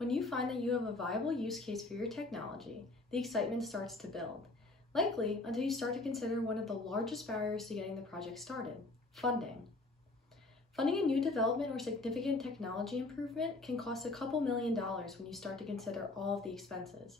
When you find that you have a viable use case for your technology, the excitement starts to build, likely until you start to consider one of the largest barriers to getting the project started: funding. Funding a new development or significant technology improvement can cost a couple $1,000,000 when you start to consider all of the expenses,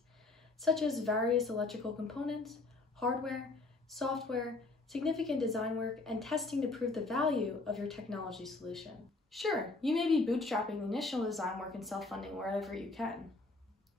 such as various electrical components, hardware, software, significant design work, and testing to prove the value of your technology solution. Sure, you may be bootstrapping the initial design work and self-funding wherever you can,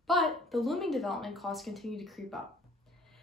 but the looming development costs continue to creep up.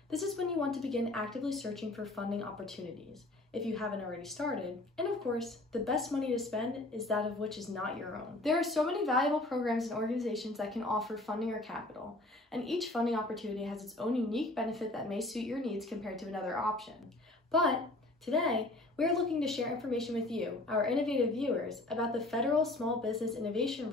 This is when you want to begin actively searching for funding opportunities, if you haven't already started, and of course, the best money to spend is that of which is not your own. There are so many valuable programs and organizations that can offer funding or capital, and each funding opportunity has its own unique benefit that may suit your needs compared to another option. But today, we are looking to share information with you, our innovative viewers, about the Federal Small Business Innovation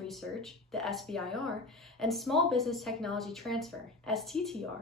Research, the SBIR, and Small Business Technology Transfer, STTR,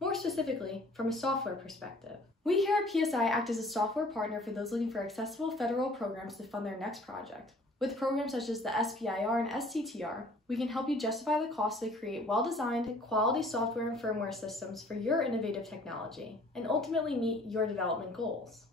more specifically from a software perspective. We here at PSI act as a software partner for those looking for accessible federal programs to fund their next project. With programs such as the SBIR and STTR, we can help you justify the cost to create well-designed, quality software and firmware systems for your innovative technology, and ultimately meet your development goals.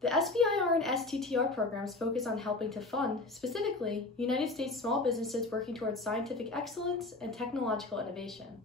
The SBIR and STTR programs focus on helping to fund, specifically, United States small businesses working towards scientific excellence and technological innovation.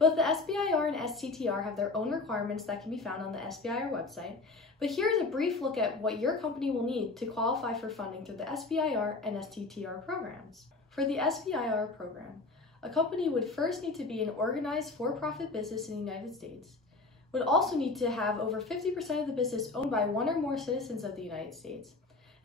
Both the SBIR and STTR have their own requirements that can be found on the SBIR website, but here is a brief look at what your company will need to qualify for funding through the SBIR and STTR programs. For the SBIR program, a company would first need to be an organized for-profit business in the United States, would also need to have over 50% of the business owned by one or more citizens of the United States,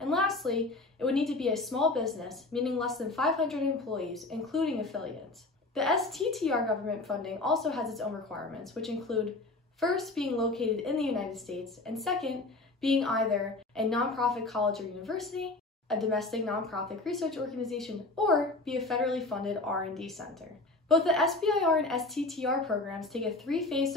and lastly, it would need to be a small business, meaning less than 500 employees, including affiliates. The STTR government funding also has its own requirements, which include first, being located in the United States, and second, being either a nonprofit college or university, a domestic nonprofit research organization, or be a federally funded R&D center. Both the SBIR and STTR programs take a three-phased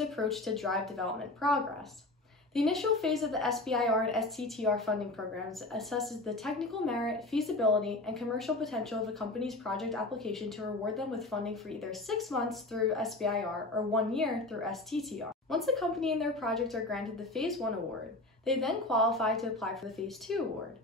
approach to drive development progress. The initial phase of the SBIR and STTR funding programs assesses the technical merit, feasibility, and commercial potential of a company's project application to reward them with funding for either 6 months through SBIR or 1 year through STTR. Once the company and their project are granted the Phase 1 award, they then qualify to apply for the Phase 2 award.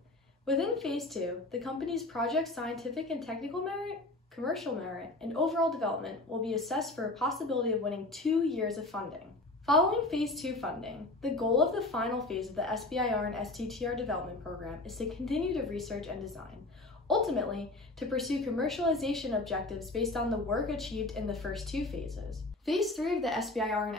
Within Phase 2, the company's project scientific and technical merit, commercial merit, and overall development will be assessed for a possibility of winning 2 years of funding. Following Phase 2 funding, the goal of the final phase of the SBIR and STTR development program is to continue to research and design, ultimately to pursue commercialization objectives based on the work achieved in the first 2 phases. Phase 3 of the SBIR and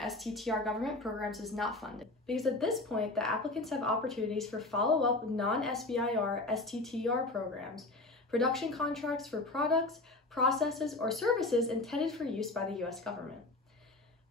STTR government programs is not funded, because at this point the applicants have opportunities for follow-up non-SBIR STTR programs, production contracts for products, processes, or services intended for use by the U.S. government.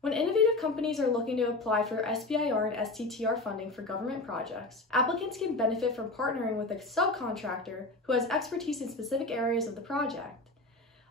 When innovative companies are looking to apply for SBIR and STTR funding for government projects, applicants can benefit from partnering with a subcontractor who has expertise in specific areas of the project.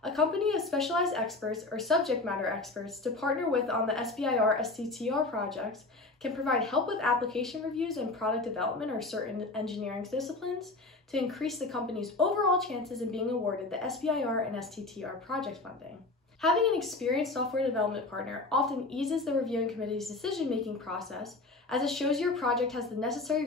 A company of specialized experts or subject matter experts to partner with on the SBIR STTR projects can provide help with application reviews and product development or certain engineering disciplines to increase the company's overall chances in being awarded the SBIR and STTR project funding. Having an experienced software development partner often eases the reviewing committee's decision-making process, as it shows your project has the necessary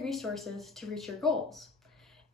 resources to reach your goals.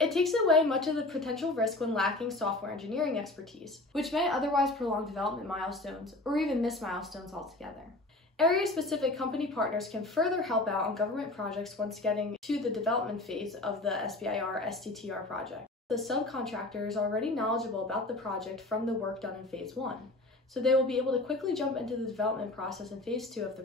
It takes away much of the potential risk when lacking software engineering expertise, which may otherwise prolong development milestones or even miss milestones altogether. Area-specific company partners can further help out on government projects once getting to the development phase of the SBIR STTR project. The subcontractor is already knowledgeable about the project from the work done in Phase 1. So they will be able to quickly jump into the development process in Phase 2 of the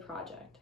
project.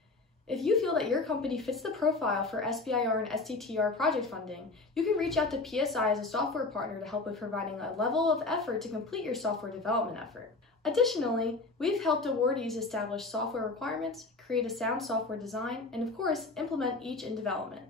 If you feel that your company fits the profile for SBIR and STTR project funding, you can reach out to PSI as a software partner to help with providing a level of effort to complete your software development effort. Additionally, we've helped awardees establish software requirements, create a sound software design, and of course, implement each in development.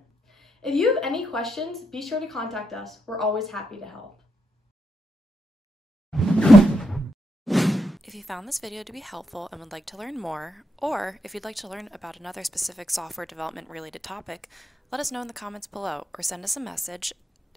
If you have any questions, be sure to contact us. We're always happy to help. If you found this video to be helpful and would like to learn more, or if you'd like to learn about another specific software development related topic, let us know in the comments below or send us a message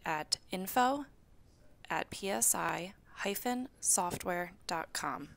at info@psi-software.com.